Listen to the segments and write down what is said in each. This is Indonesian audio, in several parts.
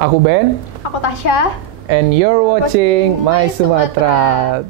Aku Ben, Aku Tasya. and you're watching My Sumatera.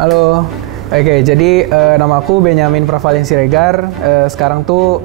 Halo, oke, jadi nama aku Benyamin Pravalin Siregar. Sekarang tuh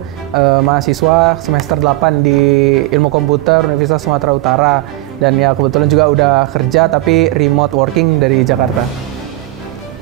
mahasiswa semester 8 di Ilmu Komputer Universitas Sumatera Utara. Dan ya kebetulan juga udah kerja tapi remote working dari Jakarta.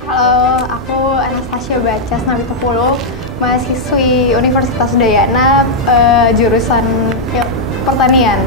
Halo, aku Anastasia Bachas Nabitopulu, mahasiswi Universitas Udayana, jurusan pertanian.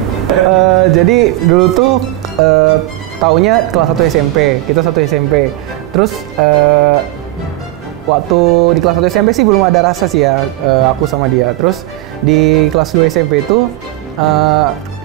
Jadi dulu tuh taunya kelas 1 SMP, kita satu SMP. Terus waktu di kelas 1 SMP sih belum ada rasa sih ya, aku sama dia. Terus di kelas 2 SMP itu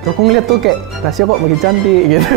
aku ngeliat tuh kayak Tasya kok makin cantik gitu.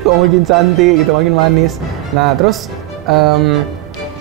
Kok makin cantik gitu, makin manis. Nah terus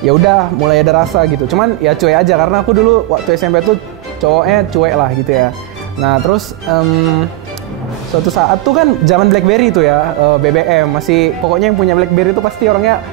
ya udah mulai ada rasa gitu. Cuman ya cuek aja karena aku dulu waktu SMP tuh cowoknya cuek lah gitu ya. Nah terus suatu saat tuh kan zaman BlackBerry tuh ya, BBM masih, pokoknya yang punya BlackBerry itu pasti orangnya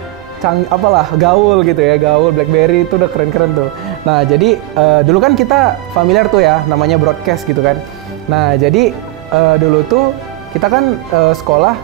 gaul gitu ya, gaul. BlackBerry itu udah keren-keren tuh. Nah jadi dulu kan kita familiar tuh ya, namanya broadcast gitu kan. Nah jadi dulu tuh kita kan sekolah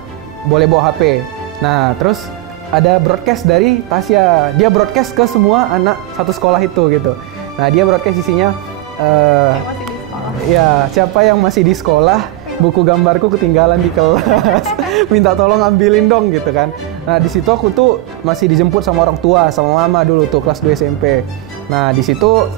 boleh bawa HP. Nah terus ada broadcast dari Tasya, dia broadcast ke semua anak satu sekolah itu gitu. Nah dia broadcast isinya Masih di sekolah. ya, siapa yang masih di sekolah, buku gambarku ketinggalan di kelas, minta tolong ambilin dong gitu kan. Nah di situ aku tuh masih dijemput sama orang tua, sama mama dulu tuh kelas 2 SMP. Nah di situ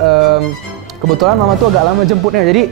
kebetulan mama tuh agak lama jemputnya, jadi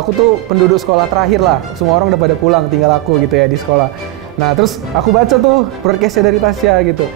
aku tuh penduduk sekolah terakhir lah. Semua orang udah pada pulang, tinggal aku gitu ya di sekolah. Nah terus aku baca tuh broadcastnya dari Tasya gitu.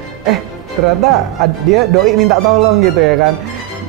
Ternyata dia doi minta tolong gitu ya kan.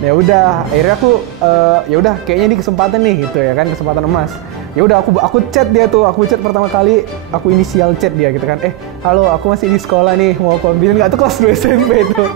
Ya udah, akhirnya aku ya udah kayaknya ini kesempatan nih gitu ya kan, kesempatan emas. Ya udah aku chat dia tuh, aku chat pertama kali, aku inisial chat dia gitu kan. Halo, aku masih di sekolah nih, mau aku ambilin nggak? Tuh kelas 2 SMP tuh.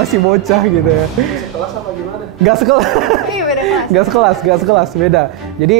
Masih bocah gitu ya. Sekelas apa gimana? Nggak sekelas. Iya, beda kelas. Nggak sekelas, beda. Jadi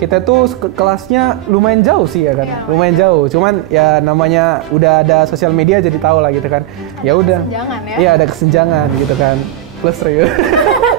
kita tuh kelasnya lumayan jauh sih ya kan, Ya, lumayan jauh. Cuman ya namanya udah ada sosial media jadi tahu lah gitu kan. Ya udah. kesenjangan ya? Iya ada kesenjangan gitu kan. Plus serius.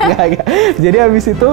Nggak. Jadi habis itu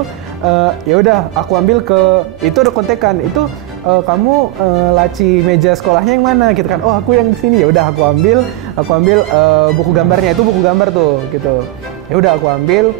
ya udah aku ambil ke itu ada kontekan itu. Kamu laci meja sekolahnya yang mana gitu kan? Oh aku yang di sini. Ya udah aku ambil buku gambarnya, itu buku gambar tuh gitu. Ya udah aku ambil.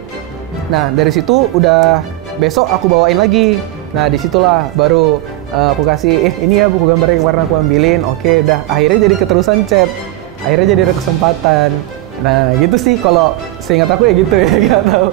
Nah dari situ udah besok aku bawain lagi. Nah disitulah baru aku kasih ini ya buku gambar yang warna aku ambilin. Oke udah, akhirnya jadi keterusan chat, akhirnya jadi ada kesempatan. Nah gitu sih kalau seingat aku ya gitu ya, nggak tahu.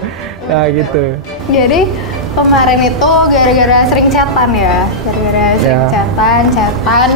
Nah gitu. Jadi kemarin itu gara-gara sering chatan ya, gara-gara sering Ya. chatan.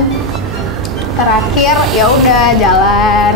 Terakhir ya udah jalan.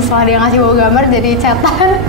Setelah dia ngasih buku gambar jadi chatan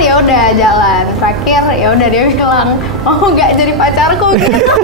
ya udah jalan. Terakhir ya udah dia bilang mau nggak jadi pacarku gitu.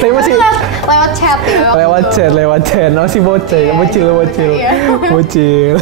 Tapi masih lewat chat ya. waktu lewat itu. chat, masih bocah, Iya, bocil. iya. Bocil.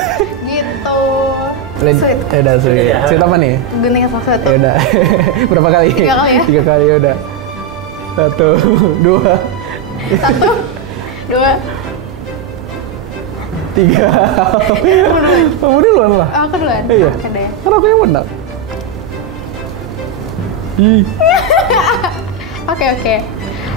Gitu. Ya udah, sweet apa nih? Gunting waktu itu. Ya udah. Berapa kali? 3 kali ya? 3 kali ya udah. 1, 2, 1, 2, 3. Kamu duluan lah. oh, aku duluan. Iya. Oke deh. Karena aku yang menang. Ih. Oke.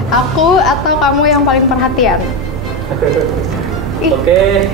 Aku atau kamu yang paling perhatian? Ih. Oke.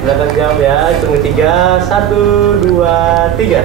Belakang jam ya, hitung 3, 1, 2, 3.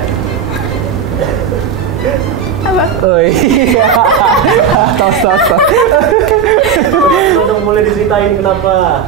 Apa? Oh iya. Tos. Udah mulai diceritain kenapa?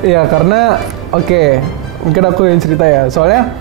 Ya karena oke, mungkin aku yang cerita ya. Soalnya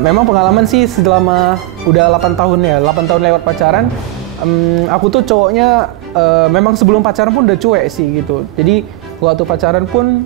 memang pengalaman sih selama udah 8 tahun ya, 8 tahun lewat pacaran. Aku tuh cowoknya memang sebelum pacaran pun udah cuek sih gitu. Jadi waktu pacaran pun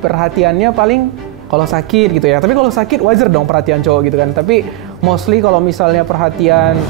perhatiannya paling kalau sakit gitu ya. Tapi kalau sakit wajar dong perhatian cowok gitu kan. Tapi mostly kalau misalnya perhatian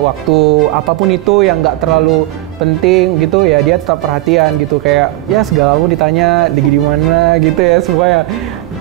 waktu apapun itu yang nggak terlalu penting gitu ya, dia tetap perhatian gitu. Kayak ya segala pun ditanya lagi di mana gitu ya, semuanya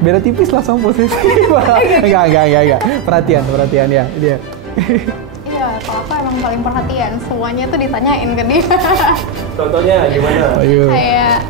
beda tipis lah sama posesif. Enggak. Perhatian ya dia. Iya, kalau aku emang paling perhatian. Semuanya tuh ditanyain ke dia. Contohnya gimana? Ayo. Kayak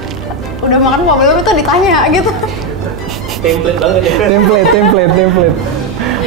udah makan apa belum itu ditanya gitu. Template banget ya. template.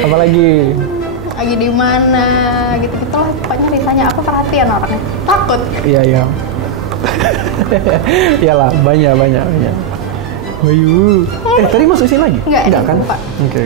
Apalagi Lagi di mana gitu-gitu lah pokoknya ditanya. Aku perhatian orangnya. Takut. iya. Iyalah, banyak. Bayu. Tadi masuk sini lagi? Enggak kan? Pak. Oke.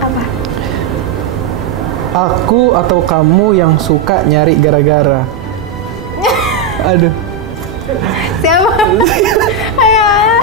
Apa? Aku atau kamu yang suka nyari gara-gara? Aduh. Siapa? Ayah.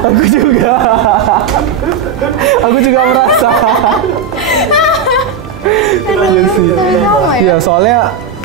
Aku juga merasa. Iya sih. Sama ya? Iya, soalnya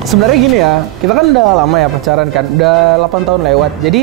sebenarnya gini ya, kita kan udah lama ya pacaran kan, udah 8 tahun lewat. Jadi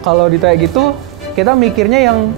kalau ditanya gitu, kita mikirnya yang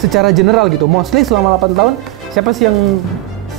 secara general gitu. Mostly selama 8 tahun, siapa sih yang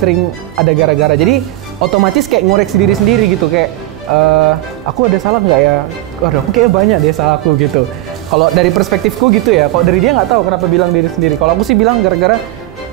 sering ada gara-gara? Jadi otomatis kayak ngoreksi diri sendiri gitu, kayak aku ada salah nggak ya? Waduh, aku kayak banyak deh salahku gitu. Kalau dari perspektifku gitu ya, kalau dari dia nggak tahu kenapa bilang diri sendiri. Kalau aku sih bilang gara-gara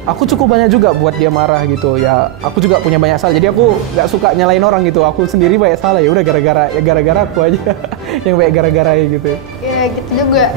aku cukup banyak juga buat dia marah gitu. Ya, aku juga punya banyak salah. Jadi aku nggak suka nyalain orang gitu. Aku sendiri banyak salah, ya udah gara-gara aku aja yang banyak gara-gara gitu. Ya gitu juga.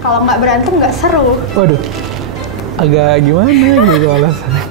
Kalau nggak berantem nggak seru. Waduh, agak gimana gitu alasannya.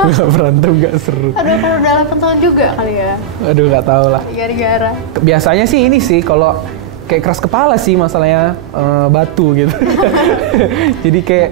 Nggak berantem nggak seru. Aduh, kalau udah 8 tahun juga kali ya. Aduh, nggak tahu lah. Gara-gara. Biasanya sih ini sih kalau kayak keras kepala sih masalahnya, batu gitu. Jadi kayak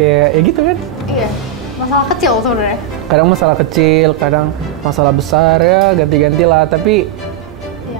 ya gitu kan. Iya. Masalah kecil sebenarnya. Kadang masalah kecil, kadang masalah besar ya ganti-ganti lah. Tapi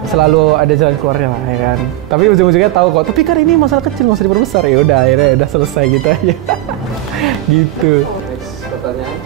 selalu ada jalan keluarnya lah ya kan. Tapi ujung-ujungnya tahu kok. Tapi kan ini masalah kecil, nggak usah diperbesar. Ya udah, akhirnya udah selesai gitu aja. Gitu. Next pertanyaan.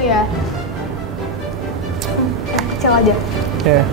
Iya. Kecil aja. Ya.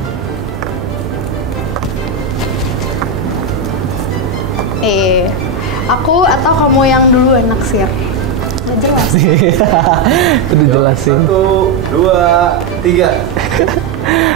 Aku atau kamu yang duluan naksir? Udah jelas. Itu udah jelas sih. 1, 2, 3.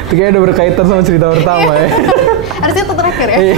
Itu kayaknya udah berkaitan sama cerita pertama ya. Harusnya itu terakhir ya. Iya.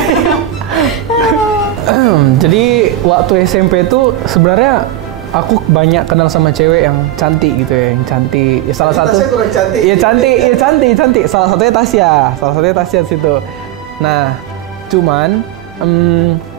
Jadi waktu SMP itu sebenarnya aku banyak kenal sama cewek yang cantik gitu ya, yang cantik. Ya, salah satu. Tasya kurang cantik. Iya cantik. Salah satunya Tasya situ. Nah, cuman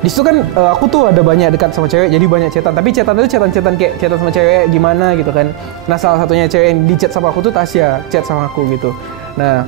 di situ kan aku tuh ada banyak dekat sama cewek, jadi banyak chatan. Tapi chatan itu chatan kayak chatan sama cewek gimana gitu kan. Nah, salah satunya cewek yang di chat sama aku tuh Tasya, chat sama aku gitu. Nah,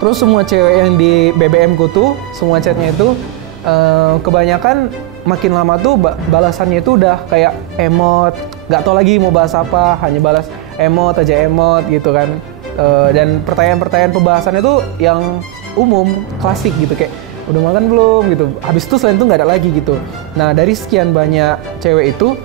terus semua cewek yang di BBM ku tuh, semua chatnya itu kebanyakan makin lama tuh balasannya itu udah kayak emot, nggak tahu lagi mau bahas apa, hanya balas emot gitu kan. Dan pertanyaan-pertanyaan pembahasannya tuh yang umum, klasik gitu, kayak udah makan belum gitu. Habis itu selain itu nggak ada lagi gitu. Nah, dari sekian banyak cewek itu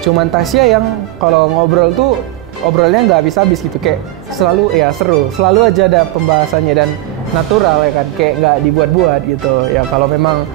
cuman Tasya yang kalau ngobrol tuh obrolnya nggak habis-habis gitu, kayak selalu ya seru, selalu aja ada pembahasannya dan natural ya kan, kayak nggak dibuat-buat gitu. Ya kalau memang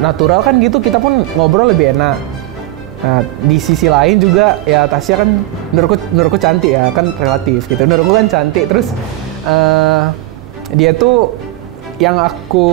natural kan gitu, kita pun ngobrol lebih enak. Nah, di sisi lain juga ya Tasya kan menurutku cantik ya, kan relatif gitu. Menurutku kan cantik, terus dia tuh yang aku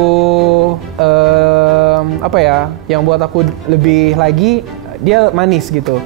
yang buat aku lebih lagi, dia manis gitu.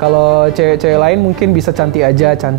Kalau cewek-cewek lain mungkin bisa cantik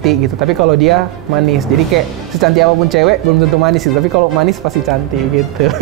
gitu, tapi kalau dia manis. Jadi kayak secantik apapun cewek belum tentu manis gitu, tapi kalau manis pasti cantik gitu.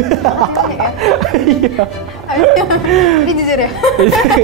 Iya. Ini jujur ya?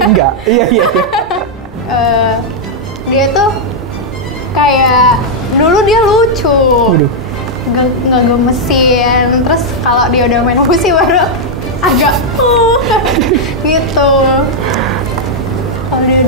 Enggak, iya. Dia tuh kayak dulu dia lucu. Waduh. Nggak gemesin, terus kalau dia udah main musik baru agak gitu.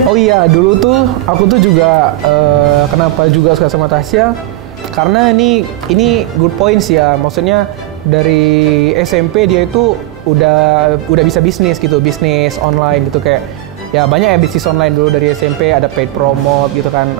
Oh iya, dulu tuh aku tuh juga kenapa juga suka sama Tasya, karena ini good points ya. Maksudnya dari SMP dia itu udah bisa bisnis gitu, bisnis online gitu, kayak ya banyak ya bisnis online dulu dari SMP, ada paid promote gitu kan,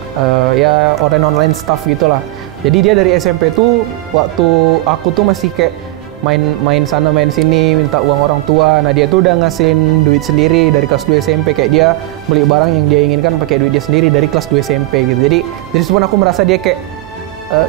ya online stuff gitulah. Jadi dia dari SMP tuh waktu aku tuh masih kayak main sana main sini, minta uang orang tua. Nah, dia tuh udah ngasihin duit sendiri dari kelas 2 SMP, kayak dia beli barang yang dia inginkan pakai duit dia sendiri dari kelas 2 SMP gitu. Jadi dari situ aku merasa dia kayak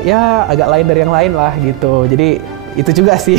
ya agak lain dari yang lain lah gitu. Jadi itu juga sih.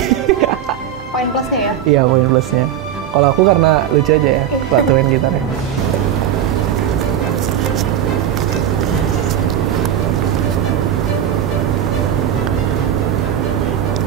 Poin plusnya ya? Iya, poin plusnya. Kalau aku karena lucu aja ya, waktu main gitarnya.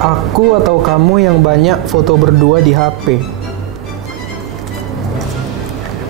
Aku atau kamu yang banyak foto berdua di HP?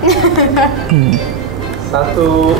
1, 2,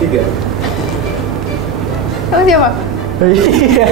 3. Kamu siapa? Iya.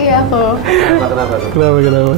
Iya aku. Kenapa tuh? Kenapa?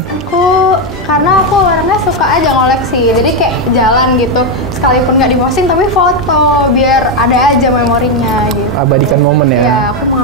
Karena aku orangnya suka aja ngoleksi. Jadi kayak jalan gitu, sekalipun nggak diposting tapi foto biar ada aja memorinya gitu. Abadikan momen ya. Ya, aku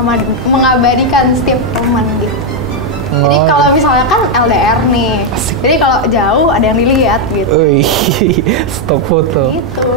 mengabadikan setiap momen gitu. Jadi Oh. kalau misalnya kan LDR nih, jadi kalau jauh ada yang dilihat gitu. Wih, stok foto. Gitu.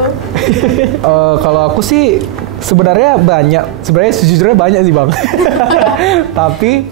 Kalau aku sih sebenarnya banyak. Sebenarnya sejujurnya banyak sih bang. Tapi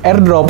airdrop.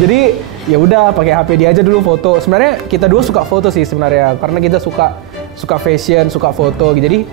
Jadi ya udah pakai HP dia aja dulu foto. Sebenarnya kita dua suka foto sih sebenarnya, karena kita suka fashion, suka foto. Jadi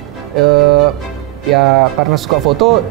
ya karena suka foto,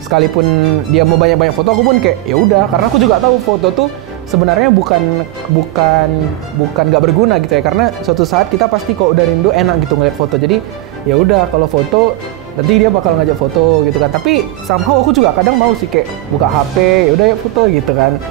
sekalipun dia mau banyak foto, aku pun kayak ya udah, karena aku juga tahu foto tuh sebenarnya bukan nggak berguna gitu ya, karena suatu saat kita pasti kok udah rindu enak gitu ngeliat foto. Jadi ya udah, kalau foto nanti dia bakal ngajak foto gitu kan. Tapi somehow aku juga kadang mau sih kayak buka HP, ya udah ya foto gitu kan.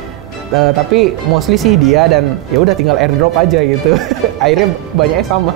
Tapi mostly sih dia, dan ya udah tinggal airdrop aja gitu. Akhirnya banyaknya sama.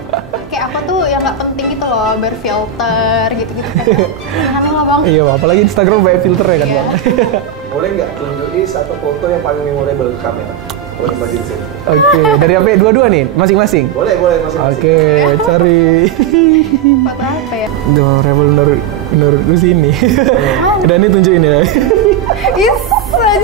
Kayak aku tuh yang nggak penting gitu loh, berfilter gitu-gitu kan. Aneh lah bang. Iya, Bang. Apalagi Instagram banyak filternya kan, Iya. Bang. Boleh nggak tunjukin satu foto yang paling memorable ke kamera? Boleh bagi sini. Oke, dari HP dua-dua nih, masing-masing. Boleh masing-masing. Oke, cari. Foto apa ya? Duh, Rebel Nur di sini. Dan ini tunjukin ya. Is,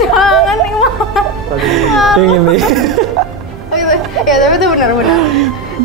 jangan nih mah. Yang ini. Ya tapi itu benar.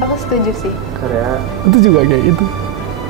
Aku setuju sih. Karya. Itu juga kayak gitu.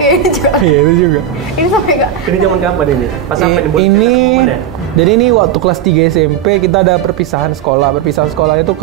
Ini juga. Iya, itu juga. Ini sampai nggak? Ini zaman kapan ini? Pas apa ini? Boleh Ini cerita momen ya? jadi ini waktu kelas 3 SMP kita ada perpisahan sekolah. Perpisahan sekolah itu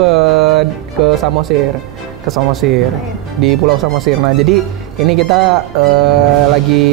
ke Samosir. Ke Samosir. Di Pulau Samosir. Nah, jadi ini kita lagi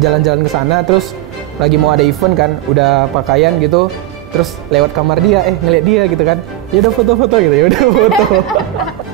jalan-jalan ke sana, terus lagi mau ada event kan, udah pakaian gitu. Terus lewat kamar dia, ngeliat dia gitu kan. Ya udah foto-foto gitu, ya udah foto.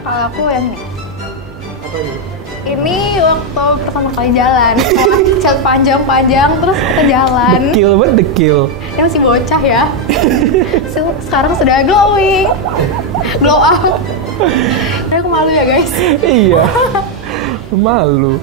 Kalau aku yang ini. Apa ini? Ini waktu pertama kali jalan, cat panjang-panjang terus kita jalan. Dekil. Dia masih bocah ya. Sekarang sudah glowing, glow up. Aku malu ya guys. Iya. Malu.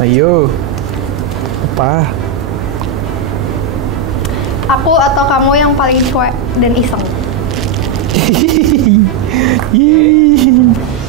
Ayo. Apa? Aku atau kamu yang paling cuek dan iseng?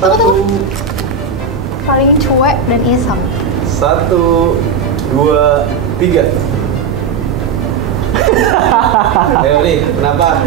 Satu, Paling cuek dan iseng. 1, 2, 3. Ayo nih, kenapa?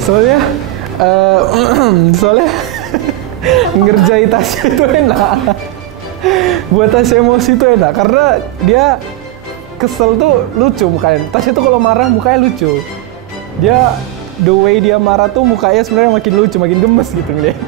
Soalnya ngerjai Tasya itu enak. Buat Tasya emosi itu enak karena dia kesel tuh lucu mukanya. Tasya tuh kalau marah mukanya lucu. Dia the way dia marah tuh mukanya sebenarnya makin lucu, makin gemes gitu ngeliat.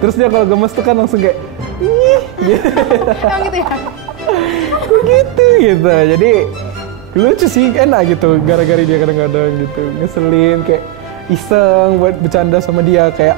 Terus dia kalau gemes tuh kan langsung kayak ih gitu. Emang gitu ya? Kok gitu. Jadi lucu sih, enak gitu gara-gara dia kadang-kadang gitu ngeselin, kayak iseng buat bercanda sama dia, kayak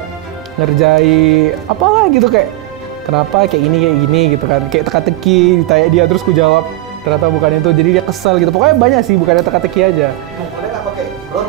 ngerjai apalah gitu, kayak kenapa kayak gini gitu kan, kayak teka-teki ditanya dia terus ku jawab ternyata bukan itu, jadi dia kesel gitu. Pokoknya banyak sih, bukannya teka-teki aja. Mukulnya nggak pakai rot.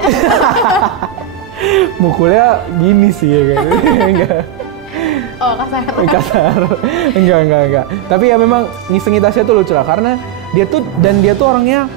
Mukulnya gini sih ya kan. Enggak. Oh kasar. Kasar. Enggak. Tapi ya memang ngisengin Tasya tuh lucu lah, karena dia tuh orangnya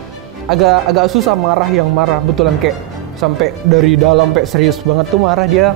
agak susah marah, yang marah betulan kayak sampai dari dalam sampai serius banget tuh marah dia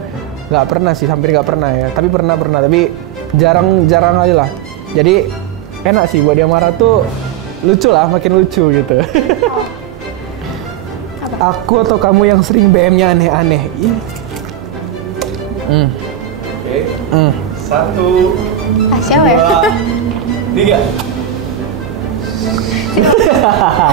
nggak pernah sih, hampir nggak pernah ya. Tapi pernah, tapi jarang aja lah. Jadi enak sih buat dia marah tuh, lucu lah, makin lucu gitu. Aku atau kamu yang sering BM-nya aneh-aneh? Oke. 1, Tasya ya? 2, 3.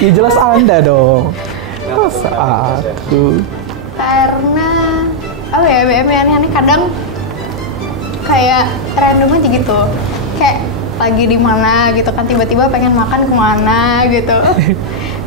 Ya jelas Anda dong. Masa aku? Karena apa ya, BM aneh-aneh kadang kayak random aja gitu, kayak lagi di mana gitu kan, tiba-tiba pengen makan kemana gitu.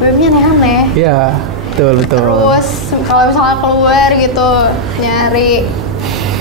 BM-nya aneh-aneh. Ya, betul. Terus kalau misalnya keluar gitu nyari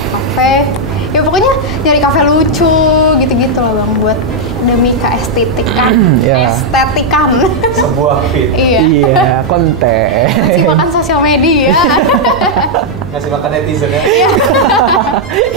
kafe, Ya pokoknya nyari kafe lucu gitu-gitu lah Bang, buat demi keestetikan. Ya. Estetikan. Sebuah fit. Iya. Iya, konten. Masih makan sosial media. Ngasih makan netizen ya. Iya.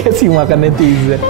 Kasih makan netizen.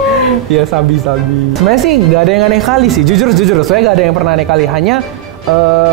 Ya sabi-sabi. Sebenarnya sih nggak ada yang aneh kali sih. Jujur. Saya nggak ada yang pernah aneh kali. Hanya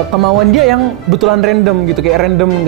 kemauan dia yang betulan random gitu. Kayak random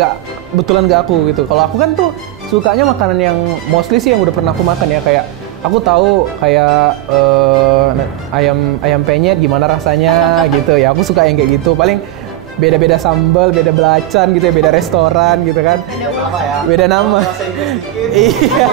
betulan nggak aku gitu. Kalau aku kan tuh sukanya makanan yang mostly sih yang udah pernah aku makan ya. Kayak aku tahu kayak ayam penyet gimana rasanya gitu ya. Aku suka yang kayak gitu. Paling beda-beda sambal, beda belacan gitu ya, beda restoran gitu kan. Apa ya? Beda nama. Iya.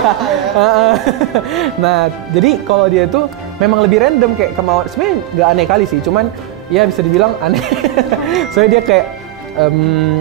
Nah, jadi kalau dia tuh memang lebih random kayak kemauan. Sebenarnya nggak aneh kali sih, cuman ya bisa dibilang aneh. Soalnya dia kayak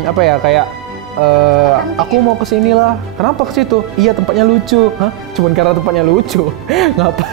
apa ya, kayak aku mau ke sini lah. Kenapa ke situ? Iya, tempatnya lucu. Hah? Cuman karena tempatnya lucu. Ngapa?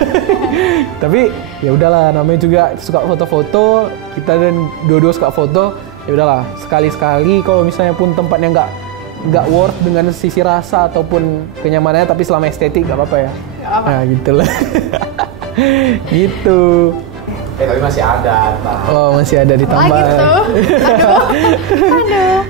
Tapi ya udahlah, namanya juga suka foto-foto. Kita dan dua-dua suka foto. Ya udahlah, sekali-sekali kalau misalnya pun tempatnya nggak worth dengan sisi rasa ataupun kenyamanannya, tapi selama estetik nggak apa-apa ya. Nggak apa-apa. Nah, gitulah. Gitu. Tapi masih ada, Pak. Oh, masih ada ditambah. Lagi tuh. Aduh.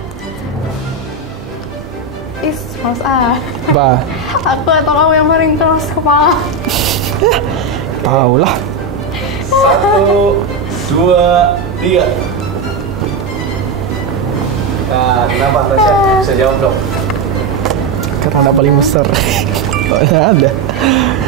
Males Apa? Aku atau kamu yang paling keras kepala? Tahu lah. 1, 2, 3. Nah, kenapa Tasya? Bisa jawab dong. Karena paling besar. Oh, ada.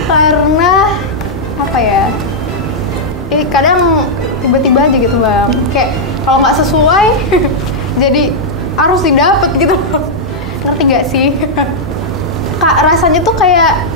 Karena apa ya? Kadang tiba-tiba aja gitu Bang. Kayak kalau nggak sesuai, jadi harus didapat gitu. Ngerti gak sih? Kak, rasanya tuh kayak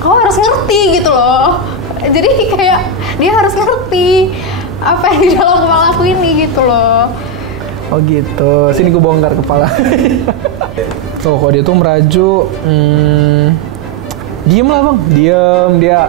kau harus ngerti gitu loh. Jadi kayak dia harus ngerti apa yang di dalam kepala aku ini gitu loh. Oh gitu. Sini gue bongkar kepala. So, kalau dia tuh merajuk, diem lah Bang. Diem, dia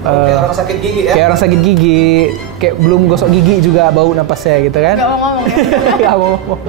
Kayak orang sakit gigi ya? kayak orang sakit gigi, kayak belum gosok gigi juga bau napasnya gitu kan. Gak mau ngomong ya. Gak mau ngomong.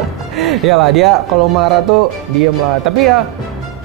Iyalah, dia kalau marah tuh diem lah. Tapi ya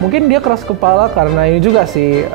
mungkin dia keras kepala karena ini juga sih,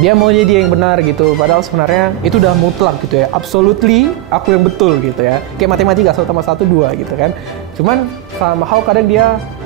dia maunya dia yang benar gitu. Padahal sebenarnya itu udah mutlak gitu ya. Absolutely aku yang betul gitu ya. Kayak matematika 1 tambah 1 2 gitu kan. Cuman somehow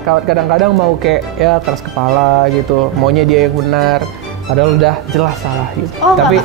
kadang-kadang mau kayak ya keras kepala gitu. Maunya dia yang benar. Padahal udah jelas salah gitu. Oh, Tapi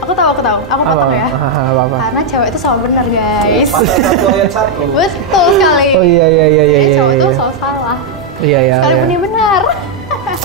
Aku tahu. Aku potong ya. Apa? Karena cewek itu selalu benar, guys. Pasal 1 ayat 1. Betul sekali. Oh iya. Jadi cowok itu selalu salah. Iya. Sekalipun dia benar.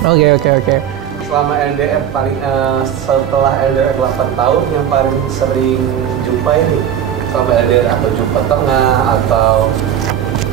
Oke. Selama LDR paling setelah LDR 8 tahun yang paling sering jumpa ini selama LDR atau jumpa tengah atau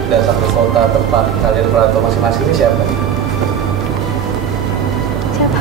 dasar ke kota tempat kalian berantau masing-masing ini siapa? Siapa?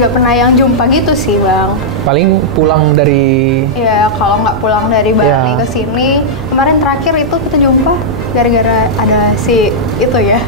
Gak pernah yang jumpa gitu sih, Bang. Paling pulang dari Ya, kalau nggak pulang dari Bali Ya. ke sini, kemarin terakhir itu kita jumpa gara-gara ada si itu ya,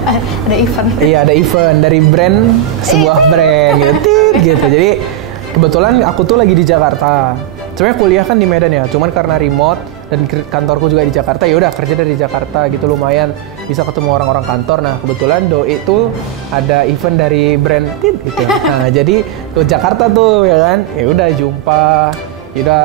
ada event. Iya, ada event dari brand, sebuah brand gitu. Jadi kebetulan aku tuh lagi di Jakarta. Sebenarnya kuliah kan di Medan ya, cuman karena remote dan kantorku juga di Jakarta, ya udah kerja dari Jakarta gitu, lumayan bisa ketemu orang-orang kantor. Nah, kebetulan Doi itu ada event dari brand gitu. Nah, jadi ke Jakarta tuh ya kan. Ya udah jumpa, ya udah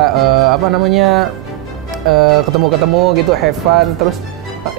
ketemu gitu, have fun, terus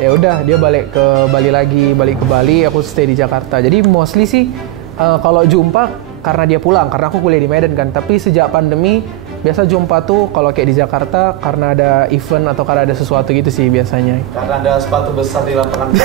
ya udah dia balik ke Bali, aku stay di Jakarta. Jadi mostly sih kalau jumpa karena dia pulang, karena aku kuliah di Medan kan. Tapi sejak pandemi biasa jumpa tuh kalau kayak di Jakarta karena ada event atau karena ada sesuatu gitu sih biasanya. Karena ada sepatu besar di lapangan.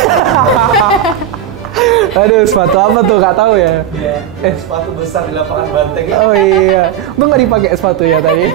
Aduh, sepatu apa tuh? Gak tahu ya. Iya, sepatu besar di lapangan banteng. Oh iya, Bang nggak dipakai sepatunya tadi.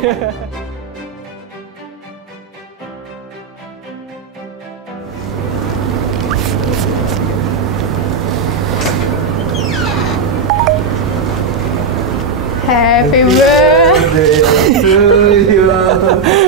Happy birthday, happy birthday.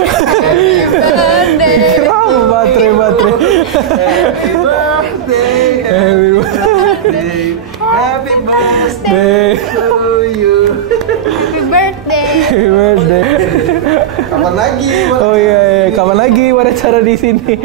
Kenapa baterai? Happy birthday, happy birthday to you. Happy birthday. Happy birthday. Kapan lagi? Oh iya, kapan lagi ada cara di sini?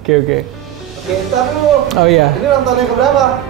Oke. Oke, ntar dulu. Oh iya. Ini ulang tahun yang keberapa?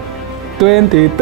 22.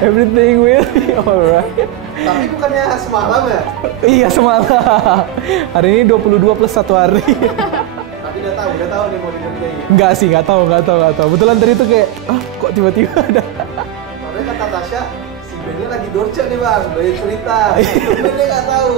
Everything will be alright. Tapi bukannya semalam ya? Iya semalam. Hari ini 22 plus 1 hari. Tapi udah tahu nih mau dikerjain. Enggak sih, nggak tahu. Kebetulan tadi tuh kayak, kok tiba-tiba ada. Soalnya kata Tasya, si Bennya lagi dorce nih bang, banyak cerita. Bennya nggak tahu.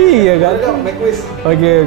Iya kan? Boleh dong, make quiz. Oke.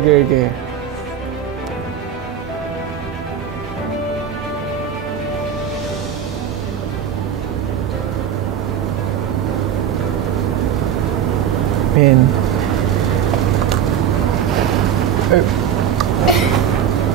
Min.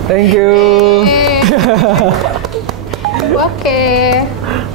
Thank you. Oke.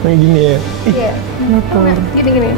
Nah gini ya. Iya. Motor. Gini.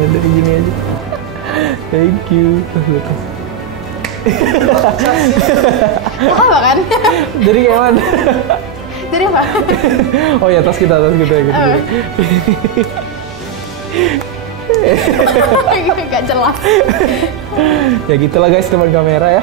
Ya dari gini aja. Thank you. Apa kan? Jadi kayak mana? Jadi apa? Oh ya tas kita ya gitu. Gak jelas. Ya gitulah guys teman kamera ya.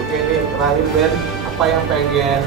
Oke nih, terakhir Ben, apa yang pengen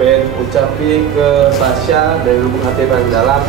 Ben ucapin ke Tasya dari lubuk hati paling dalam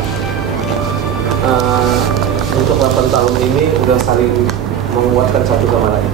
untuk 8 tahun ini udah saling menguatkan satu sama lain?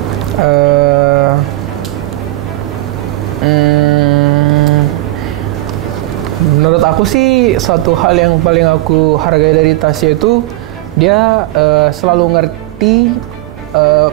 Menurut aku sih satu hal yang paling aku hargai dari Tasya itu dia selalu ngerti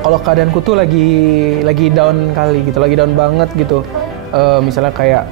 kalau keadaanku tuh lagi down kali gitu, lagi down banget gitu. Misalnya kayak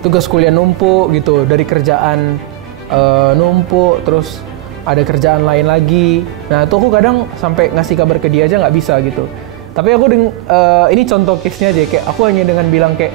tugas kuliah numpuk gitu, dari kerjaan numpuk, terus ada kerjaan lain lagi. Nah tuh aku kadang sampai ngasih kabar ke dia aja nggak bisa gitu. Tapi aku ini contoh case-nya aja, kayak aku hanya dengan bilang kayak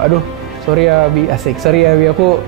aduh sorry ya Bi, aku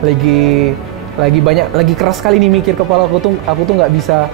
lagi keras kali nih mikir kepala aku tuh nggak bisa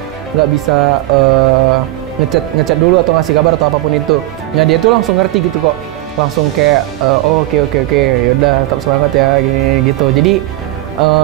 ngechat dulu atau ngasih kabar atau apapun itu. Nah dia tuh langsung ngerti gitu kok, langsung kayak oh, oke yaudah tetap semangat ya gini gitu. Jadi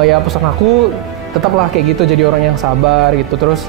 ya pesan aku tetaplah kayak gitu, jadi orang yang sabar gitu, terus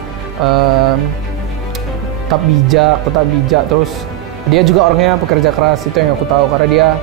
tetap bijak, terus dia juga orangnya pekerja keras, itu yang aku tahu karena dia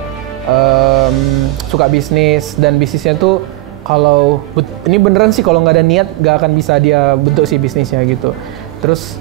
suka bisnis, dan bisnisnya tuh kalau ini beneran sih kalau nggak ada niat nggak akan bisa dia bentuk sih bisnisnya gitu. Terus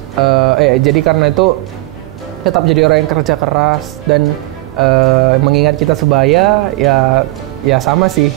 jadi karena itu tetap jadi orang yang kerja keras dan mengingat kita sebaya ya sama sih.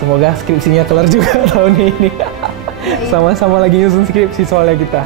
Semoga skripsinya kelar juga tahun ini. Sama-sama lagi nyusun skripsi soalnya kita.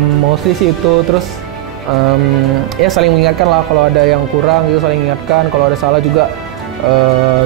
Mostly sih itu, terus ya saling mengingatkan lah kalau ada yang kurang gitu, saling mengingatkan kalau ada salah juga.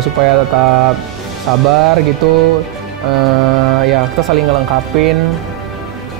Supaya tetap sabar gitu, ya kita saling ngelengkapin,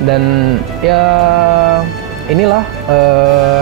dan ya inilah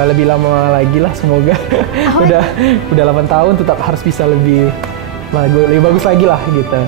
lebih lama lagi lah semoga. udah 8 tahun tetap harus bisa lebih bagus lagi lah gitu.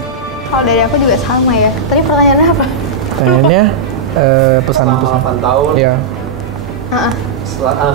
Kalau dari aku juga sama ya. Tadi pertanyaannya apa? Pertanyaannya pesan-pesan. Selama 8 tahun ya.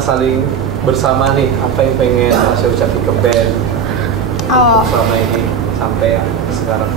Saling bersama nih, apa yang pengen Tasya ucapin ke Ben selama ini sampai sekarang?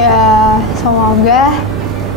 Ya semoga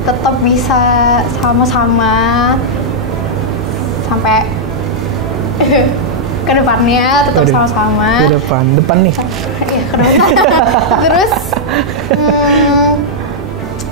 tetap bisa sama-sama sampai ke depannya, tetap sama-sama. Depan nih. Iya, ke depan. Terus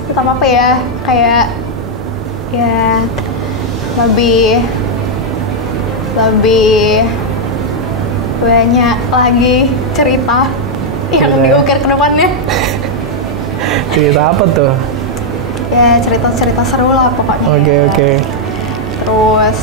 tetap apa ya, kayak ya lebih banyak lagi cerita yang diukir ke depannya. Cerita apa tuh? Ya cerita seru lah pokoknya. Oke. Terus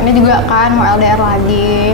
ini juga kan mau LDR lagi,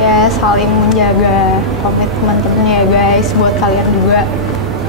ya saling menjaga komitmen tentunya ya guys, buat kalian juga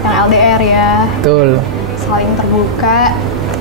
yang LDR ya. Betul. Saling terbuka.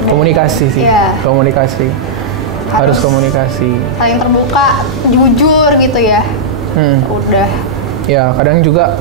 Komunikasi sih. Ya. Komunikasi. Harus komunikasi. Saling terbuka, jujur gitu ya. Udah. Ya kadang juga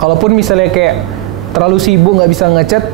kalaupun misalnya kayak terlalu sibuk nggak bisa ngechat,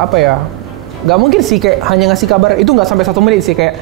apa ya? Nggak mungkin sih kayak hanya ngasih kabar itu nggak sampai 1 menit sih, kayak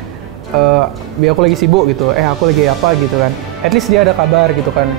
biar aku lagi sibuk gitu, aku lagi apa gitu kan. At least dia ada kabar gitu kan.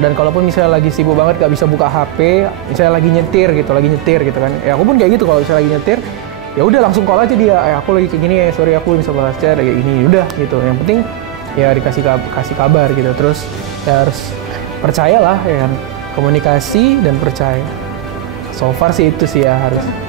Dan kalaupun misalnya lagi sibuk banget nggak bisa buka HP, misalnya lagi nyetir gitu kan. Ya aku pun kayak gitu, kalau misalnya lagi nyetir ya udah langsung call aja dia, aku lagi kayak gini, sorry aku bisa balas chat kayak gini, udah gitu. Yang penting ya kasih kabar gitu. Terus ya harus percayalah ya kan, komunikasi dan percaya. So far sih itu sih ya harus.